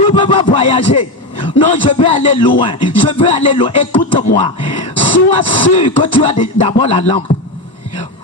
Tu ne peux pas voyager. Non, je veux aller loin. Je veux aller loin. Écoute-moi. Sois sûr que tu as d'abord la lampe.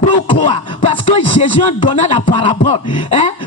Pourquoi? Parce que Jésus a donné la parabole.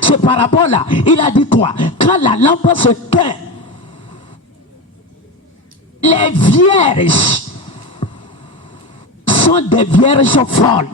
Ce parabole-là, il a dit quoi? Quand la lampe se teint, les vierges sont des vierges folles.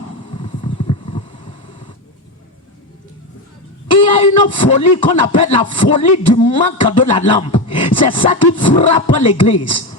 Il y a une folie qu'on appelle la folie du manque de la lampe. C'est ça qui frappe l'église.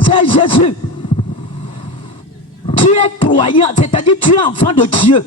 C'est Jésus. Tu es croyant, c'est-à-dire tu es enfant de Dieu.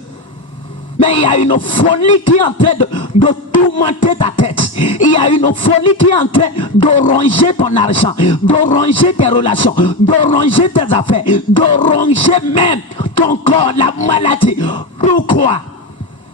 Mais il y a une folie qui est en train de tourmenter ta tête. Il y a une folie qui est en train de ronger ton argent, de ronger tes relations, de ronger tes affaires, de ronger même ton corps, la maladie. Pourquoi?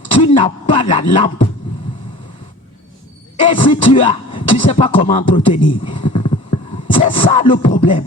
Tu n'as pas la lampe. Et si tu as, tu ne sais pas comment entretenir. C'est ça le problème.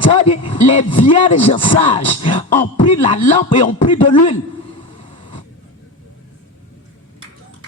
Ça veut dire, les vierges sages ont pris la lampe et ont pris de l'huile.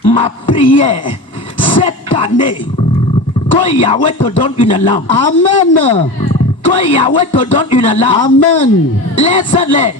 Ma prière cette année, quand Yahweh te donne une lampe, Amen. Quand Yahweh te donne une lampe, Amen. laisse-les.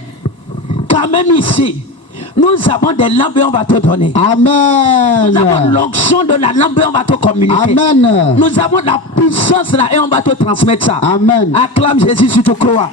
Quand même ici, nous avons des lampes et on va te donner. Amen. Nous avons l'onction de la lampe et on va te communiquer. Amen. Nous avons la puissance là et on va te transmettre ça. Amen. Acclame Jésus si tu crois.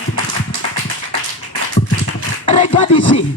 Regarde ici.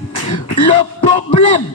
Le problème,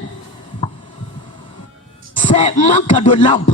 c'est manque de lampe.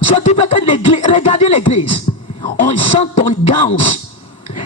Ce qui fait que l'église, regardez l'église, on chante, on danse,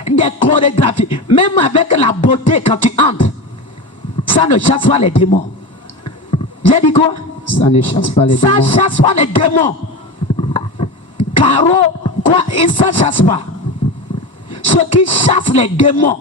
des chorégraphies, même avec la beauté quand tu entres, ça ne chasse pas les démons. J'ai dit quoi? Ça ne chasse pas les démons. Ça chasse pas les démons. Caro, quoi, et ça chasse pas. Ce qui chasse les démons,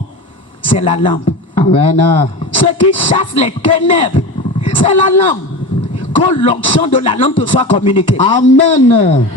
c'est la lampe. Amen. Ce qui chasse les ténèbres, c'est la lampe. Que l'onction de la lampe te soit communiquée. Amen.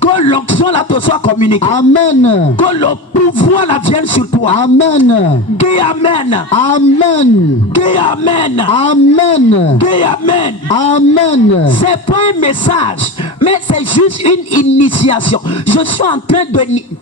Que l'onction là te soit communiquée. Amen. Que le pouvoir là vienne sur toi. Amen. Dis Amen. Amen. Dis Amen. Amen. Dis Amen. Amen. C'est pas un message, mais c'est juste une initiation. Je suis en train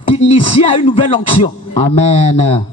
d'initier à une nouvelle onction. Amen.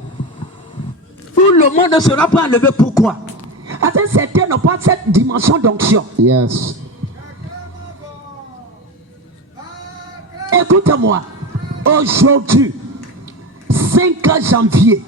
Tout le monde ne sera pas enlevé. Pourquoi? Parce que certains n'ont pas cette dimension d'onction. Yes. Écoute-moi. Aujourd'hui, 5 janvier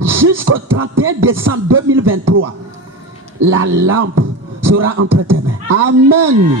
jusqu'au 31 décembre 2023, la lampe sera entre tes mains. Amen.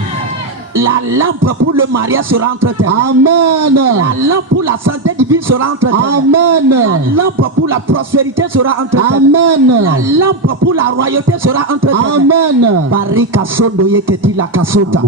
La lampe pour le mariage sera entre tes mains. Amen. La lampe pour la santé divine sera entre tes mains. Amen. La lampe pour la prospérité sera entre tes mains. Amen. La lampe pour la royauté sera entre tes mains. Amen. Barika sondo yeketi la kasota.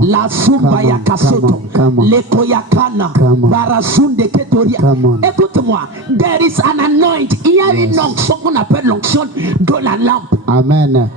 La sumba ya kasoto. Le koyakana. Barasunde ketoria. Écoute-moi. There is an anointing. Il y a une onction qu'on appelle l'onction de la lampe. Amen.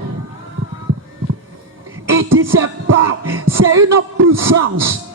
It is a power. C'est une puissance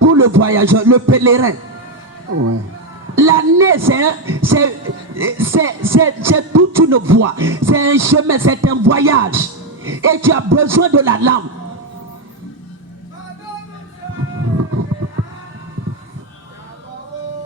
pour le voyageur, le pèlerin. Ouais. L'année, c'est toute une voie. C'est un chemin, c'est un voyage. Et tu as besoin de la lampe.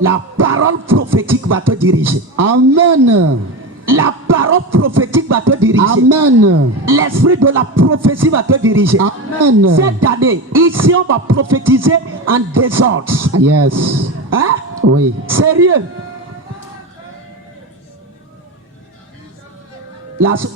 La parole prophétique va te diriger. Amen. La parole prophétique va te diriger. Amen. L'esprit de la prophétie va te diriger. Amen. Cette année, ici on va prophétiser en désordre. Yes. Hein? Oui. Sérieux.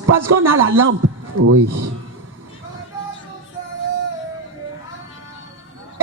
Parce qu'on a la lampe. Oui.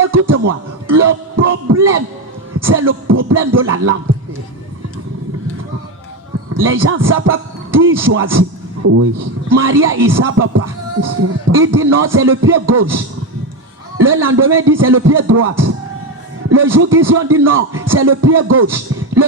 Écoute-moi. Le problème, c'est le problème de la lampe. Les gens ne savent pas qui choisit. Oui. Maria, il ne savent pas. Il dit non, c'est le pied gauche. Le lendemain, il dit c'est le pied droit. Le jour qu'ils ont dit non, c'est le pied gauche.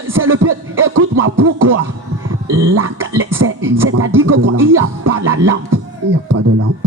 C'est le pied. Écoute-moi, pourquoi? C'est-à-dire que quoi? Il n'y a pas la lampe. Il n'y a pas de lampe.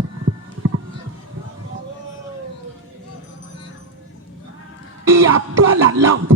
Il n'y a pas la lampe.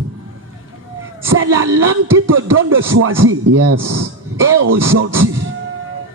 C'est la lampe qui te donne de choisir. Yes. Et aujourd'hui,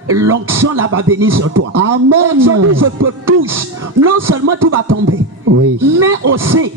l'onction là va venir sur toi. Amen. Aujourd'hui, je te touche. Non seulement tu vas tomber, Oui. mais aussi,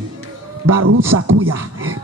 Barou Sakouya,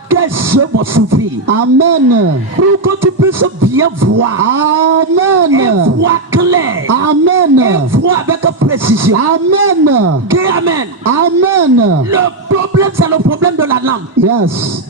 tes yeux vont s'ouvrir. Amen. Pour que tu puisses bien voir. Amen. Et voir clair. Amen. Et voir avec précision. Amen. Dis Amen. Amen. Le problème, c'est le problème de la lampe. Yes.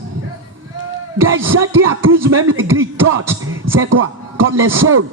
Des gens qui accusent même l'église torche, c'est quoi? Comme les saules.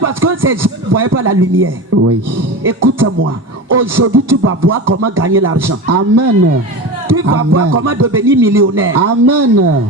Parce que ces yeux ne voyaient pas la lumière. Oui. Écoute-moi. Aujourd'hui, tu vas voir comment gagner l'argent. Amen. Tu vas voir comment devenir millionnaire. Amen.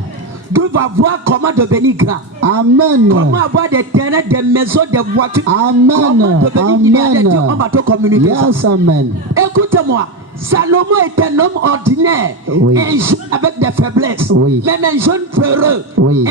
Tu vas voir comment devenir grand. Amen. Comment avoir des terrains, des maisons, des voitures. Amen. Comment devenir milliardaire. Dieu, on va te communiquer. Yes, amen. Écoute-moi. Salomon est un homme ordinaire, Oui. un jeune avec des faiblesses, Oui. même un jeune peureux, Oui.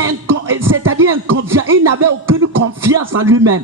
c'est-à-dire inconfiant. Il n'avait aucune confiance en lui-même.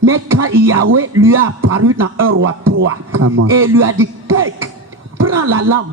Mais quand Yahweh lui a apparu dans un roi 3 et lui a dit, prends la lampe.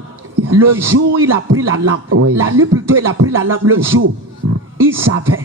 Le jour où il a pris la lampe, Oui. la nuit plutôt il a pris la lampe, le jour, il savait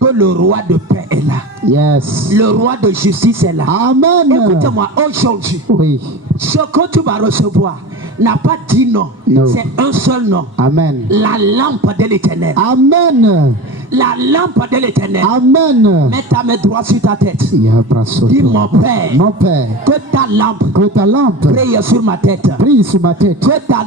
que le roi de paix est là. Yes. Le roi de justice est là. Amen. Écoute-moi, aujourd'hui, Oui. ce que tu vas recevoir n'a pas dit non. No. C'est un seul nom. Amen. La lampe de l'éternel. Amen. La lampe de l'éternel. Amen. Mets ta main droite sur ta tête. Yabrasoto. Dis mon Père, Mon Père, que ta lampe que ta lampe brille sur ma tête. brille sur ma tête. Que ta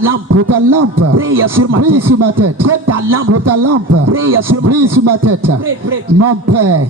lampe Que ta lampe brille sur ma brille tête. sur ma tête. Que ta Que lampe ta lampe brille sur ma brille sur ma tête. Prie. Mon Père,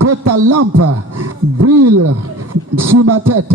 que ta lampe brille sur ma tête.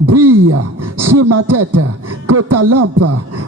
Brille sur ma tête. Que ta lampe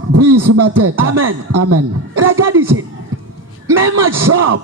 brille sur ma tête. Amen. Amen. Regarde ici. Même Job,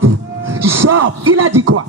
il a dit quoi?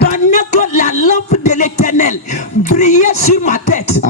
Pendant que la lampe de l'éternel brillait sur ma tête,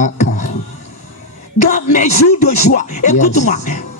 dans mes jours de joie, écoute-moi,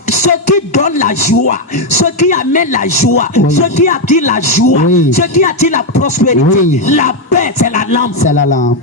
ce qui donne la joie, ce qui amène la joie, Oui. ce qui attire la joie, Oui. ce qui attire la prospérité, Oui. la paix, c'est la lampe. C'est la lampe.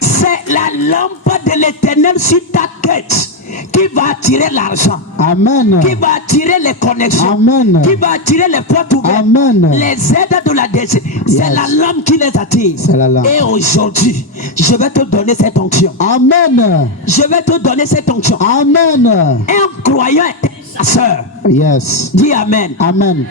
C'est la lampe de l'éternel sur ta tête qui va attirer l'argent, Amen. qui va attirer les connexions, Amen. qui va attirer les portes ouvertes, Amen. les aides de la destinée. C'est Yes. la lampe qui les attire. C'est la lampe. Et aujourd'hui, je vais te donner cette onction. Amen. Je vais te donner cette onction. Amen. Un croyant est un chasseur. Yes. Dis Amen. Amen.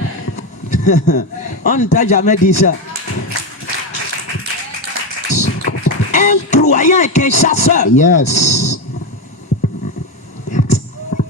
On ne t'a jamais dit ça. Un croyant est un chasseur. Yes.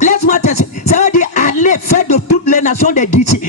Laisse-moi te dire, ça veut dire aller faire de toutes les nations des d'ici.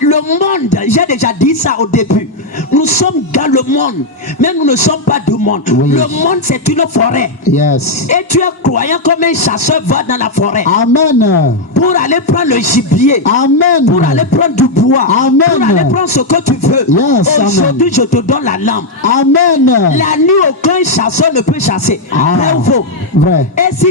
Le monde, j'ai déjà dit ça au début. Nous sommes dans le monde, mais nous ne sommes pas du monde. Oui. Le monde, c'est une forêt. Yes. Et tu es croyant comme un chasseur va dans la forêt Amen. pour aller prendre le gibier, Amen. pour aller prendre du bois, Amen. pour aller prendre ce que tu veux. Yes, Aujourd'hui, je te donne la lampe. Amen. La nuit, aucun chasseur ne peut chasser. Vrai ou faux? Vrai. Et si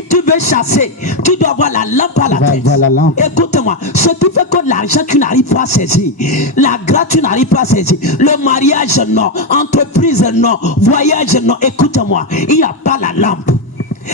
tu veux chasser, tu dois avoir la lampe à la tête. Voilà la lampe. Écoute-moi, ce qui fait que l'argent, tu n'arrives pas à saisir. La grâce, tu n'arrives pas à saisir. Le mariage, non. Entreprise, non. Voyage, non. Écoute-moi, il n'y a pas la lampe.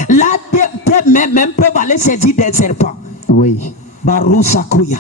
Là, tes mains même peuvent aller saisir des serpents. Oui. Barou Sakouya,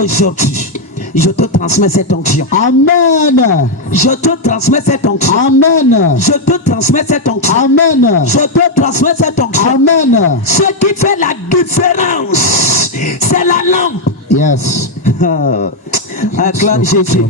aujourd'hui, je te transmets cette onction. Amen. Je te transmets cette onction. Amen. Je te transmets cette onction. Amen. Je te transmets cette onction. Amen. Ce qui fait la différence, c'est la lampe. Yes. Acclame Jésus.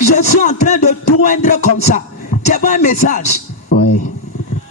Je suis en train de toindre comme ça. Tu vois un message. Oui.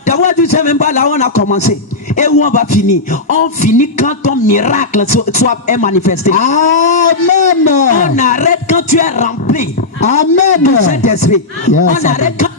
D'abord, tu ne sais même pas là où on a commencé et où on va finir. On finit quand ton miracle est manifesté. Amen. On arrête quand tu es rempli Amen. de Saint-Esprit. Yes, On arrête quand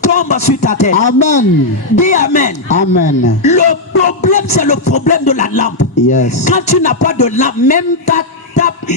tombe sur ta tête. Amen. Dis Amen. Amen. Le problème, c'est le problème de la lampe. Yes. Quand tu n'as pas de lampe, même ta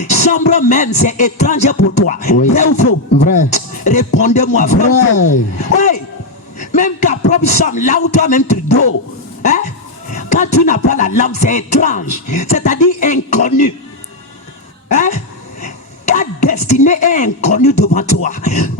chambre même, c'est étranger pour toi. Oui. Vrai ou faux? Vrai. Répondez-moi. Vrai ou faux? Vrai. Oui. Même ta propre chambre, là où toi-même tu dors. Hein? Quand tu n'as pas la lampe, c'est étrange. C'est-à-dire inconnu. Hein? ta destinée est inconnue devant toi.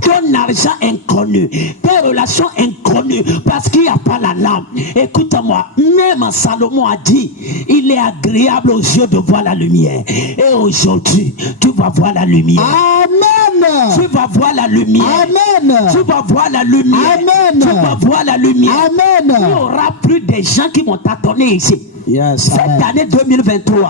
Ton argent inconnu. Tes relations inconnues. Parce qu'il n'y a pas la lampe. Écoute-moi. Même Salomon a dit, il est agréable aux yeux de voir la lumière. Et aujourd'hui, tu vas voir la lumière. Amen. Tu vas voir la lumière. Amen. Tu vas voir la lumière. Amen. Tu vas voir la lumière. Amen. Il n'y aura plus de gens qui vont t'attendre ici. Yes. Cette année 2023,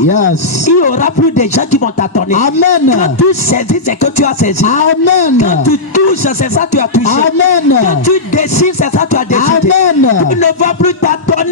yes. il n'y aura plus de gens qui vont t'attendre. Amen. Quand tu saisis, c'est que tu as saisi. Amen. Quand tu touches, c'est ça que tu as touché. Amen. Quand tu décides, c'est ça que tu as décidé. Amen. Tu ne vas plus t'attendre.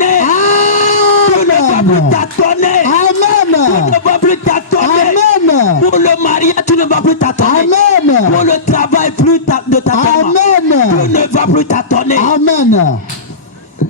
Tu ne vas plus t'attendre. Amen. Tu ne vas plus t'attendre. Amen. Pour le mariage, tu ne vas plus t'attendre. Amen. Pour le travail, plus de t'attendre. Amen. Tu ne vas plus t'attendre. Amen.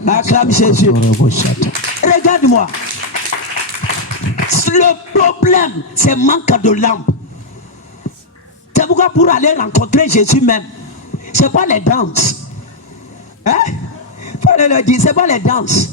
Acclame Jésus. Regarde-moi. Le problème, c'est manque de lampe. C'est pourquoi pour aller rencontrer Jésus même, c'est pas les danses. Hein? Faut le dire, c'est pas les danses.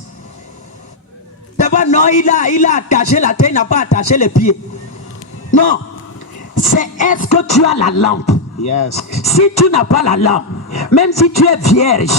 C'est pas non, il a attaché la tête, il n'a pas attaché les pieds. Non. C'est est-ce que tu as la lampe? Yes. Si tu n'as pas la lampe, même si tu es vierge,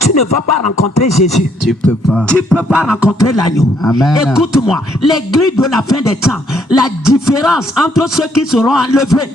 tu ne vas pas rencontrer Jésus. Tu peux pas. Tu peux pas rencontrer l'agneau. Amen. Écoute-moi, l'église de la fin des temps, la différence entre ceux qui seront enlevés,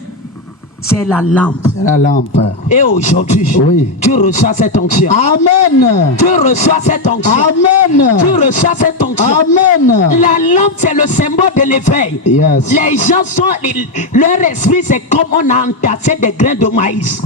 c'est la lampe. C'est la lampe. Et aujourd'hui, oui, tu reçois cette onction. Amen. Tu reçois cette onction. Amen. Tu reçois cette onction. Amen. La lampe, c'est le symbole de l'éveil. Yes. Les gens sont, leur esprit, c'est comme on a entassé des grains de maïs.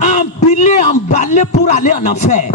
Empilés, emballés pour aller en enfer.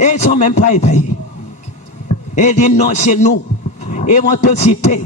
Et ils ne sont même pas éveillés. Et ils disent non, chez nous. Ils vont te citer.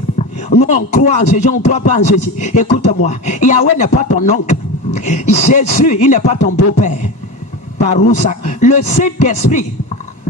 Nous, on croit en Jésus, on ne croit pas en Jésus. Écoute-moi, Yahweh n'est pas ton oncle. Jésus, il n'est pas ton beau-père. Par où ça? Le Saint-Esprit,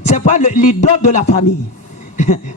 ce n'est pas l'idole de la famille.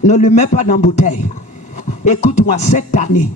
Ne le mets pas dans la bouteille. Écoute-moi, cette année,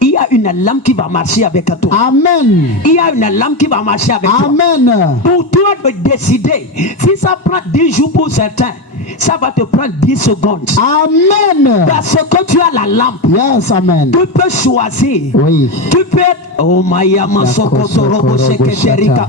il y a une lampe qui va marcher avec toi. Amen. Il y a une lampe qui va marcher avec toi. Amen. Pour toi de décider, si ça prend 10 jours pour certains, ça va te prendre 10 secondes. Amen. Parce que tu as la lampe. Yes, amen. Tu peux choisir. Oui. Tu peux être... Oh, Maya Masokotorobo Sheketerika.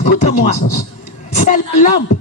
Écoute-moi. C'est la lampe.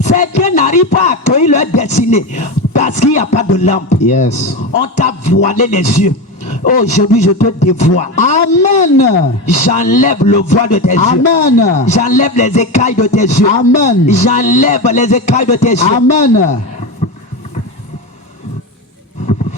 Certains n'arrivent pas à accueillir leur destinée parce qu'il n'y a pas de lampe. Yes. On t'a voilé les yeux. Aujourd'hui, je te dévoile. Amen. J'enlève le voile de tes yeux. Amen. J'enlève les écailles de tes yeux. Amen. J'enlève les écailles de tes yeux. Amen.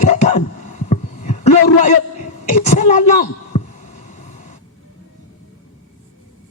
Regarde. Le royaume, c'est la lampe.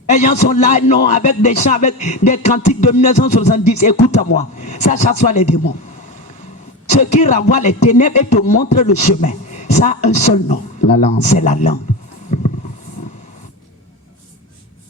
Les gens sont là, non, avec des chants, avec des cantiques de 1970. Écoute-moi, ça chasse les démons. Ce qui renvoie les ténèbres et te montre le chemin. Ça a un seul nom. La lampe. C'est la lampe.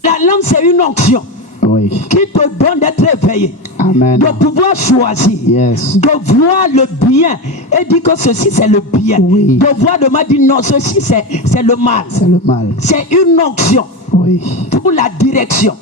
La lampe, c'est une onction. Oui. Qui te donne d'être éveillé. Amen. De pouvoir choisir. Yes. De voir le bien. Et dire que ceci, c'est le bien. Oui. De voir le mal, dire non, ceci, c'est le mal. C'est le mal. C'est une onction. Oui. Pour la direction.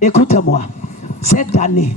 Écoute-moi. Cette année,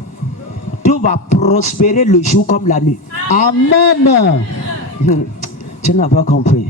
tu vas prospérer le jour comme la nuit. Amen. Tu n'as pas compris.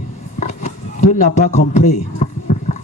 Tu n'as pas compris.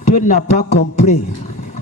Tu n'as pas compris.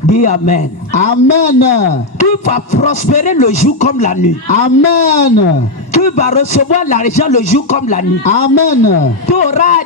Dis Amen. Amen. Tu vas prospérer le jour comme la nuit. Amen. Tu vas recevoir l'argent le jour comme la nuit. Amen. Tu auras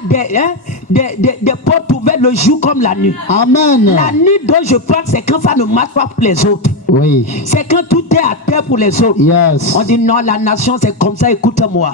des portes ouvertes le jour comme la nuit. Amen. La nuit dont je parle, c'est quand ça ne marche pas pour les autres. Oui. C'est quand tout est à terre pour les autres. Yes. On dit non, la nation c'est comme ça, écoute-moi.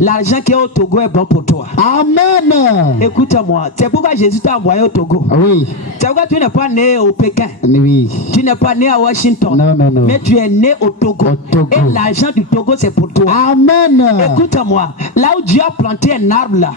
L'argent qui est au Togo est bon pour toi. Amen. Écoute-moi. C'est pourquoi Jésus t'a envoyé au Togo. Oui. C'est pourquoi tu n'es pas né au Pékin. Oui. Tu n'es pas né à Washington. Non, non, non. Mais tu es né au Togo. Et l'argent du Togo c'est pour toi. Amen. Écoute-moi. Là où Dieu a planté un arbre là,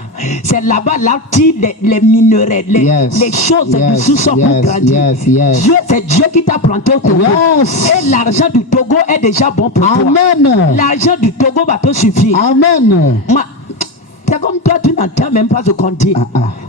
c'est là-bas là les minerais, les choses du sous-sol pour grandir. C'est Dieu qui t'a planté au Togo. Yes. Et l'argent du Togo est déjà bon pour toi. Amen. L'argent du Togo va te suffire. Amen. C'est comme toi, tu n'entends même pas ce qu'on dit.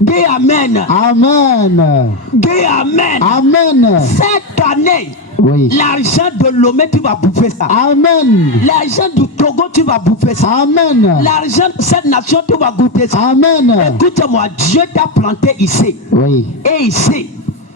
Dis Amen. Amen. Dis Amen. Amen. Cette année, Oui. L'argent de Lomé, tu vas bouffer ça. Amen. L'argent du Togo, tu vas bouffer ça. Amen. L'argent de cette nation, tu vas goûter ça. Amen. Écoute-moi, Dieu t'a planté ici. Oui. Et ici,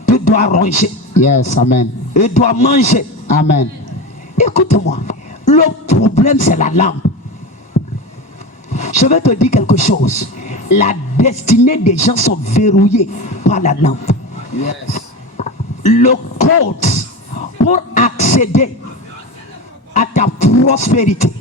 tu dois ronger. Yes, amen. Tu dois manger. Amen. Écoute-moi, le problème c'est la lampe. Je vais te dire quelque chose. La destinée des gens sont verrouillées par la lampe. Yes. Le code pour accéder à ta prospérité,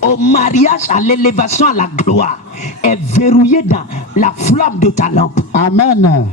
au mariage, à l'élévation, à la gloire, est verrouillé dans la flamme de ta lampe. Amen.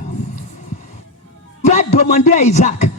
Va demander à Isaac.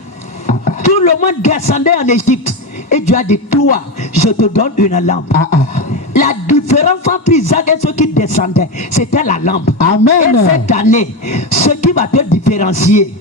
Tout le monde descendait en Égypte. Et Dieu a dit, toi, je te donne une lampe. La différence entre Isaac et ceux qui descendaient, c'était la lampe. Amen. Et cette année, ce qui va te différencier,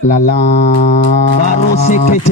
la lampe.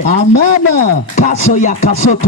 Amen.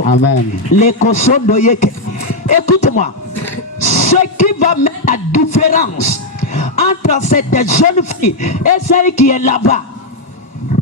Amen. Écoute-moi, ce qui va mettre la différence entre cette jeune fille et celle qui est là-bas,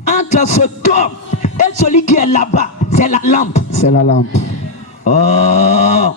entre ce homme et celui qui est là-bas, c'est la lampe. C'est la lampe. Oh.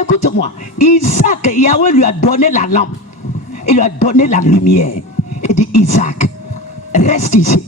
Écoute-moi, Isaac, Yahweh lui a donné la lampe. Il lui a donné la lumière. Il dit, Isaac, reste ici.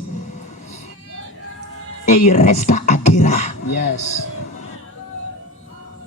Et il resta à Guérar. Yes.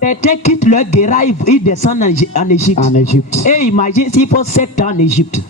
Certains quittent leur Guérar, ils descendent en Égypte. En Égypte. Et imagine s'il faut 7 ans en Égypte.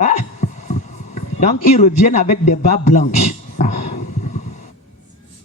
Hein? Donc ils reviennent avec des bas blanches.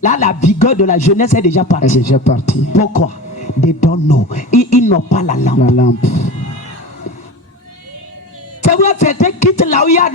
Là, la vigueur de la jeunesse est déjà partie. Elle est déjà partie. Pourquoi? They don't know. Ils n'ont pas la lampe. La lampe. C'est vrai, certains quittent là où il y a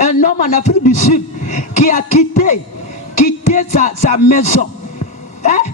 un homme en Afrique du Sud qui a quitté sa maison. Hein?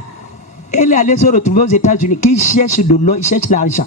Il est allé se retrouver aux États-Unis, qui cherche de l'eau, il cherche l'argent.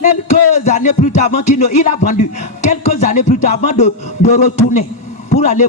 Quelques années plus tard, il a vendu. Quelques années plus tard, avant de retourner pour aller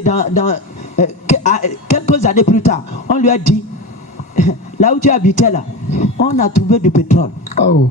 dans quelques années plus tard, on lui a dit, là où tu habitais là, on a trouvé du pétrole. Oh.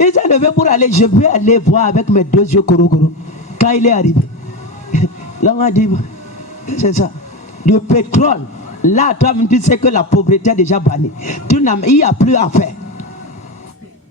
Il s'est levé pour aller, je vais aller voir avec mes 2 yeux korokoro. Quand il est arrivé, là on a dit, c'est ça, le pétrole. Là, toi-même, tu sais que la pauvreté est déjà bannie. Il n'y a plus à faire.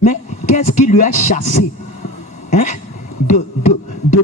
Mais qu'est-ce qui lui a chassé? Hein? De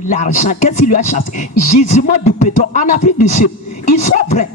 l'argent. Qu'est-ce qui lui a chassé? Gisement du pétrole en Afrique du Sud. Ils sont vrais.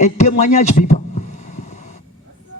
Un témoignage vivant.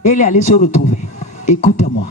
Il est allé se retrouver. Écoutez-moi.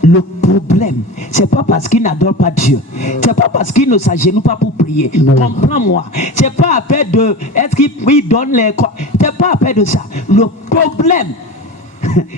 Le problème, c'est pas parce qu'il n'adore pas Dieu. C'est pas parce qu'il ne s'agenouille pas pour prier. Comprends-moi. C'est pas à peine de est-ce qu'il donne les quoi. C'est pas à peine de ça. Le problème,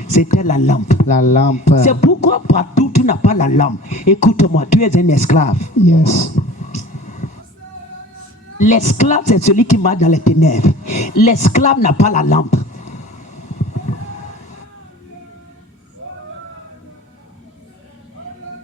c'était la lampe. La lampe. C'est pourquoi partout tu n'as pas la lampe. Écoute-moi, tu es un esclave. Yes. L'esclave, c'est celui qui marche dans les ténèbres. L'esclave n'a pas la lampe.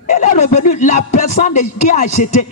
Il est revenu, la personne qui a acheté,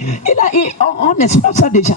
on espère ça déjà.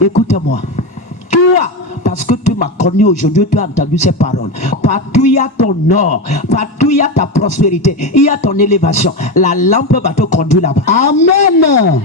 Écoute-moi, toi, parce que tu m'as connu aujourd'hui, tu as entendu ces paroles. Partout il y a ton or, partout il y a ta prospérité, il y a ton élévation. La lampe va te conduire là-bas. Amen.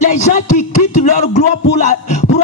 Les gens qui quittent leur gloire pour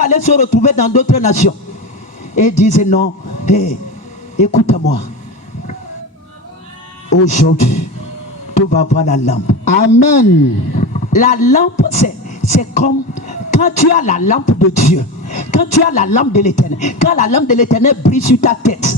aller se retrouver dans d'autres nations et disent non, hey, écoute-moi. Aujourd'hui, tu vas voir la lampe. Amen. La lampe, c'est comme quand tu as la lampe de Dieu, quand tu as la lampe de l'Éternel, quand la lampe de l'Éternel brille sur ta tête,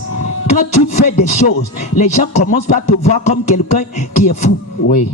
quand tu fais des choses, les gens commencent à te voir comme quelqu'un qui est fou. Oui.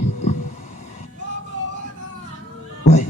Oui.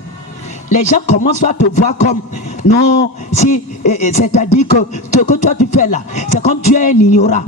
Les gens commencent à te voir comme non, c'est-à-dire que ce que toi tu fais là, c'est comme tu es un ignorant.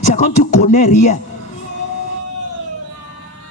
C'est comme tu connais rien.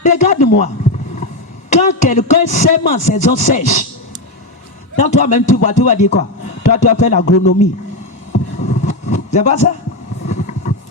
Regarde-moi. Quand quelqu'un sème en saison sèche, quand toi-même tu vas dire quoi? Toi, tu as fait l'agronomie. C'est pas ça?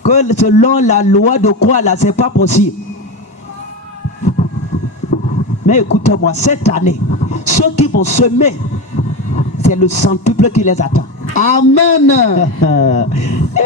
Que selon la loi de quoi là, c'est pas possible. Mais écoute-moi, cette année, ceux qui vont semer, c'est le centuple qui les attend. Amen.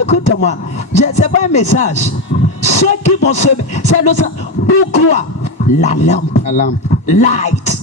Écoute-moi, c'est pas un message. Ceux qui vont se... C'est le sang. Pourquoi? La lampe. La lampe. Light.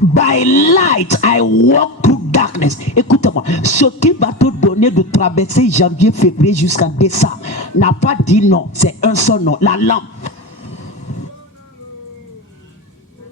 By light, I walk through darkness. Écoute-moi, ce qui va te donner de traverser janvier, février jusqu'en décembre n'a pas dit non. C'est un seul nom. La lampe.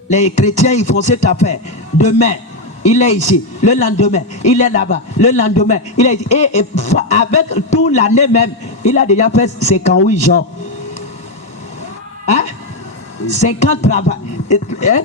Les chrétiens, ils font cette affaire. Demain, il est ici. Le lendemain, il est là-bas. Le lendemain, il est ici. Et avec toute l'année même, il a déjà fait 58 jours. Hein? 50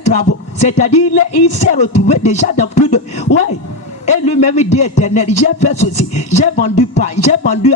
travaux. C'est-à-dire, il s'est retrouvé déjà dans plus de... Ouais. Et lui-même, il dit éternel, j'ai fait ceci. J'ai vendu pain. J'ai vendu,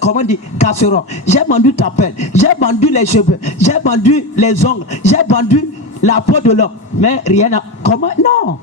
comment dire, casserole. J'ai vendu ta peine. J'ai vendu les cheveux. J'ai vendu les ongles. J'ai vendu la peau de l'homme. Mais rien n'a... Comment? Non.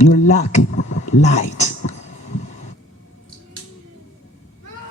You lack light.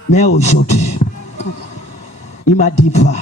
Mais aujourd'hui, il m'a dit, va.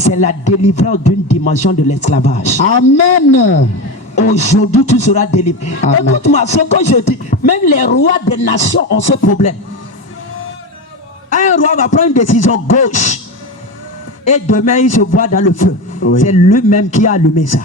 C'est la délivrance d'une dimension de l'esclavage. Amen. Aujourd'hui, tu seras délivré. Écoute-moi, ce que je dis, même les rois des nations ont ce problème. Un roi va prendre une décision gauche et demain il se voit dans le feu. Oui. C'est lui-même qui a allumé ça.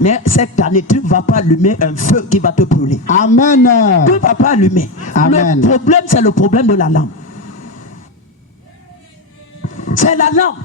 Mais cette année, tu ne vas pas allumer un feu qui va te brûler. Amen. Tu ne vas pas allumer. Amen. Le problème, c'est le problème de la lampe. C'est la lampe.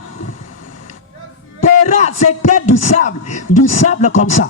Terra, c'était du sable comme ça.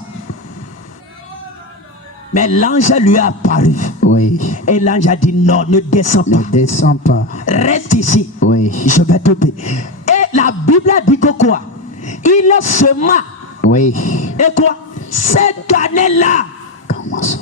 Mais l'ange lui a apparu. Oui. Et l'ange a dit non, ne descends pas. Ne descends pas. Reste ici. Oui. Je vais te payer. Et la Bible a dit que quoi? Il sema. Oui. Et quoi? Cette année-là. Comment ça?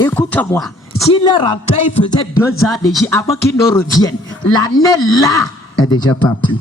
Écoute-moi. S'il est rentré, il faisait 2 ans déjà avant qu'il ne revienne. L'année-là est déjà partie.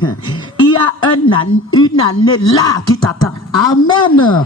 Il y a une année là qui t'attend. Amen.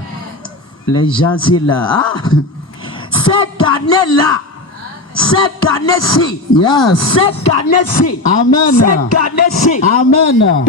Les gens, c'est là. Ah. Cette année-là, cette année-ci, yes. Cette année-ci, amen. Cette année-ci, amen.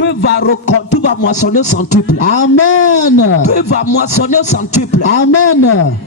Tu vas moissonner au centuple. Amen. Tu vas moissonner au centuple. Amen.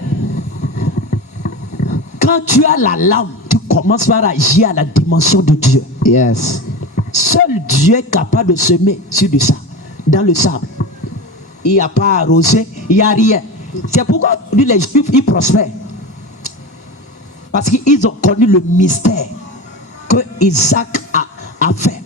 Quand tu as la lampe, tu commences par agir à la dimension de Dieu. Yes. Seul Dieu est capable de semer sur du sable, dans le sable. Il n'y a pas arrosé, il n'y a rien. C'est pourquoi les Juifs, ils prospèrent. Parce qu'ils ont connu le mystère que Isaac a fait.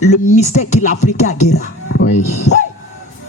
Le mystère qu'il a appliqué à Guéra. Oui. Oui.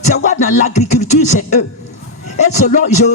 C'est quoi dans l'agriculture, c'est eux. Et selon, je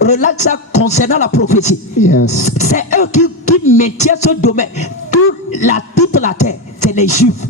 relate ça concernant la prophétie. Yes. C'est eux qui maintiennent ce domaine. Toute la terre, c'est les Juifs.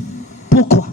Pourquoi?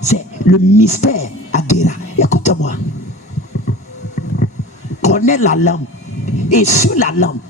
C'est le mystère à Guéra. Écoute-moi. Connais la lampe. Et sur la lampe,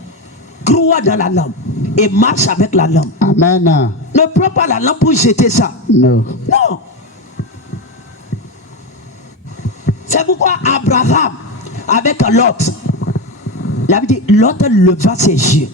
crois dans la lampe. Et marche avec la lampe. Amen. Ne prends pas la lampe pour jeter ça. Non. Non. C'est pourquoi Abraham, avec Lot, il avait dit, Lot leva ses yeux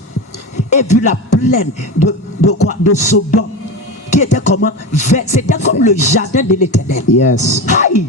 et vu la plaine de quoi? De Sodome, qui était comment? C'était comme le jardin de l'Éternel. Yes. Aïe.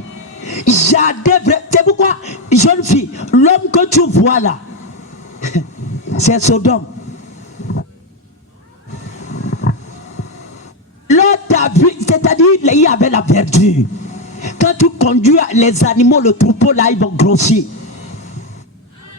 Jardin vrai. C'est pourquoi, jeune fille, l'homme que tu vois là, c'est Sodome. L'autre a vu, c'est-à-dire il y avait la verdure. Quand tu conduis les animaux, le troupeau là, ils vont grossir.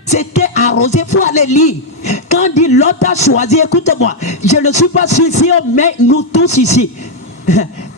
C'était arrosé, il faut aller lire. Quand dit l'autre a choisi, écoutez-moi, je ne suis pas sûr si on met nous tous ici.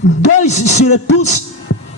2 sur tous,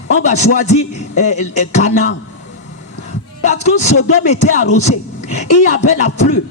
on va choisir Canaan. Parce que Sodome était arrosé. Il y avait la pluie.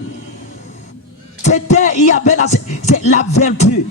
Il y avait la verdure.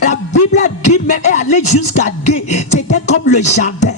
La Bible a dit même, et allait jusqu'à dire, c'était comme le jardin.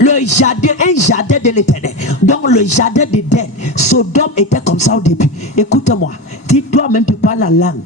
Le jardin, un jardin de l'Éternel. Donc le jardin d'Éden, Sodome était comme ça au début. Écoute-moi, si toi-même tu parles la langue,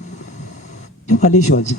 tu vas aller choisir.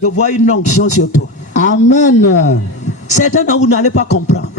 Je vois une onction sur toi. Amen. Certains d'entre vous n'allez pas comprendre.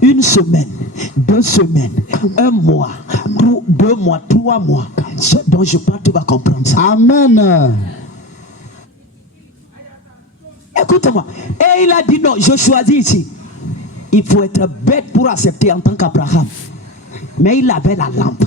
1 semaine, 2 semaines, 1 mois, 2 mois, 3 mois. Ce dont je parle, tu vas comprendre ça. Amen. Écoute-moi. Et il a dit non, je choisis ici. Il faut être bête pour accepter en tant qu'Abraham. Mais il avait la lampe.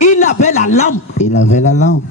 Il avait la lampe. Il avait la lampe.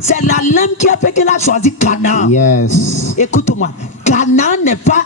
C'est la lampe qui a fait qu'il a choisi Canaan. Yes. Écoute-moi. Canaan n'est pas...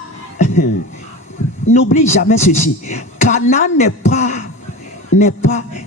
N'oublie jamais ceci. Canaan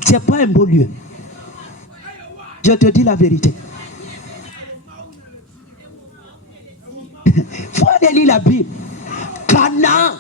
c'est pas un beau lieu. Je te dis la vérité. Faut aller lire la Bible. Canaan,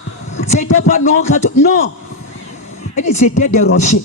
c'était pas non. Non. C'était des rochers.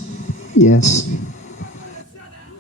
Yes.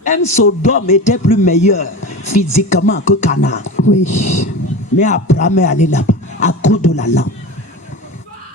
Même Sodome était plus meilleur physiquement que Canaan. Oui. Mais Abraham est allé là-bas à cause de la lampe.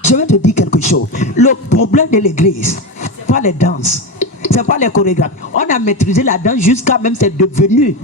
Je vais te dire quelque chose. Le problème de l'église, c'est pas les danses, c'est pas les chorégraphies. On a maîtrisé la danse jusqu'à même c'est devenu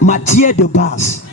matière de base.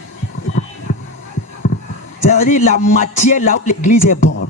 C'est-à-dire la matière là où l'église est bonne.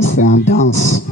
C'est en danse.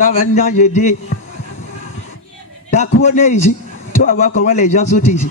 Là maintenant je dis, t'as couronné ici, tu vas voir comment les gens sautent ici.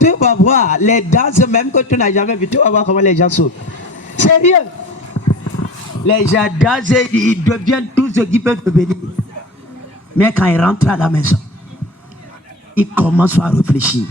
Tu vas voir les danses même que tu n'as jamais vu, tu vas voir comment les gens sautent. Sérieux. Les gens dansent, ils deviennent tout ce qu'ils peuvent devenir. Mais quand ils rentrent à la maison, ils commencent à réfléchir.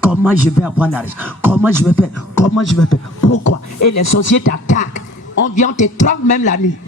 Comment je vais avoir l'argent? Comment je vais faire? Comment je vais faire? Pourquoi? Et les sorciers t'attaquent. On vient te tromper même la nuit.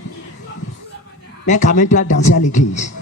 Mais quand même tu as dansé à l'église.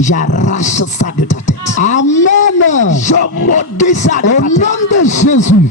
J'arrache ça de ta tête. Amen. Je maudis ça de ta tête. Au nom de Jésus.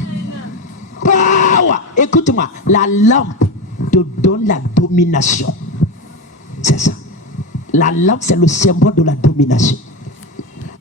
Power. Écoute-moi, la lampe te donne la domination. C'est ça. La lampe, c'est le symbole de la domination.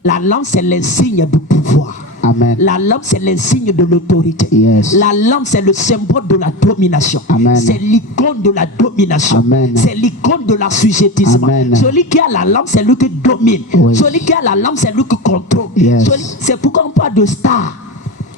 La lampe, c'est l'insigne du pouvoir. Amen. La lampe, c'est l'insigne de l'autorité. Yes. La lampe, c'est le symbole de la domination. Amen. C'est l'icône de la domination. Amen. C'est l'icône de l'assujettissement. Amen. Celui qui a la lampe, c'est lui qui domine. Oui. Celui qui a la lampe, c'est lui qui contrôle. Yes. C'est pourquoi on parle de star.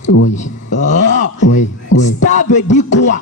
Oui. Oh. Oui. Oui. Star veut dire quoi?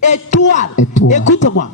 Étoile. Étoile. Écoute-moi.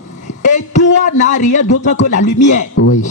Étoile n'a rien d'autre que la lumière. Oui.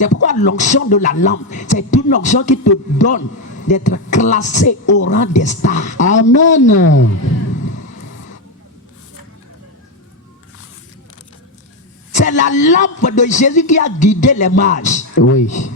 C'est pourquoi l'onction de la lampe, c'est une onction qui te donne d'être classé au rang des stars. Amen. C'est la lampe de Jésus qui a guidé les mages. Oui.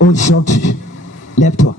Aujourd'hui, lève-toi.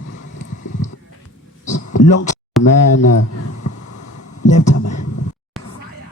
L'onction. Amen. Lève ta main.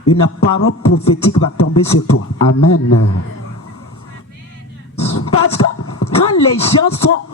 Une parole prophétique va tomber sur toi. Amen. Parce que quand les gens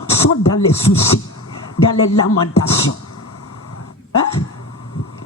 sont dans les soucis, dans les lamentations, hein,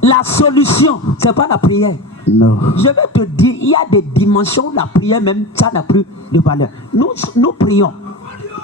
la solution, c'est pas la prière. Non. Je vais te dire, il y a des dimensions où la prière même, ça n'a plus de valeur. Nous prions.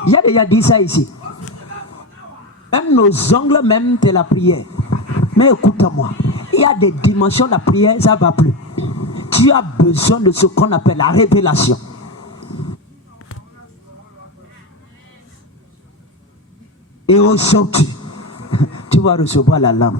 J'ai déjà dit ça ici. Même nos ongles, même, c'est la prière. Mais écoute-moi, il y a des dimensions de la prière, ça ne va plus. Tu as besoin de ce qu'on appelle la révélation. Et aujourd'hui, tu vas recevoir la lampe.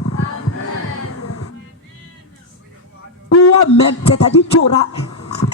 Toi-même, c'est-à-dire tu auras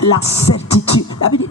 la certitude.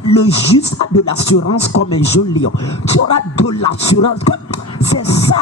Le juste a de l'assurance comme un jeune lion. Tu auras de l'assurance. C'est ça.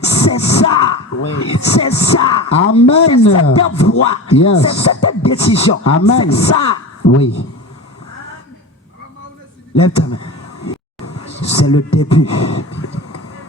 C'est ça. Oui. C'est ça. Amen. C'est cette voix. Yes. C'est cette décision. Amen. C'est ça. Oui. Lève ta main. C'est le début.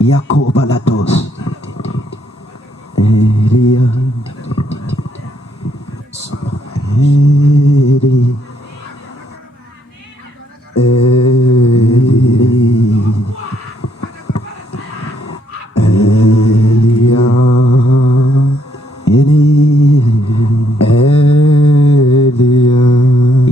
Yakob Balados. Elia.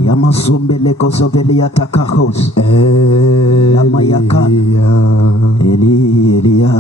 Yamasombele kosovelia takahos. Lamayaka. Elia.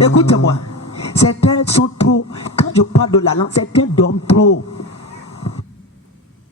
Écoute-moi. Certains sont trop. Quand je parle de la langue, certains dorment trop.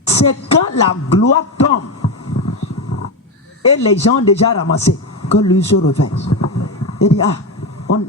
C'est quand la gloire tombe et les gens ont déjà ramassé que lui se réveille. Il dit,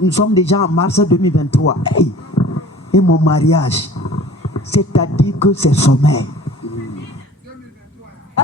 nous sommes déjà en mars 2023. Hey, et mon mariage, c'est-à-dire que c'est sommeil.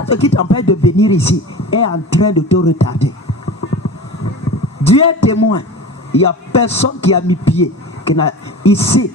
Ce qui t'empêche de venir ici est en train de te retarder. Dieu est témoin. Il n'y a personne qui a mis pied ici,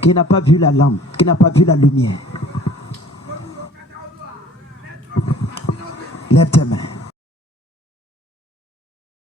qui n'a pas vu la lampe, qui n'a pas vu la lumière. Lève tes mains.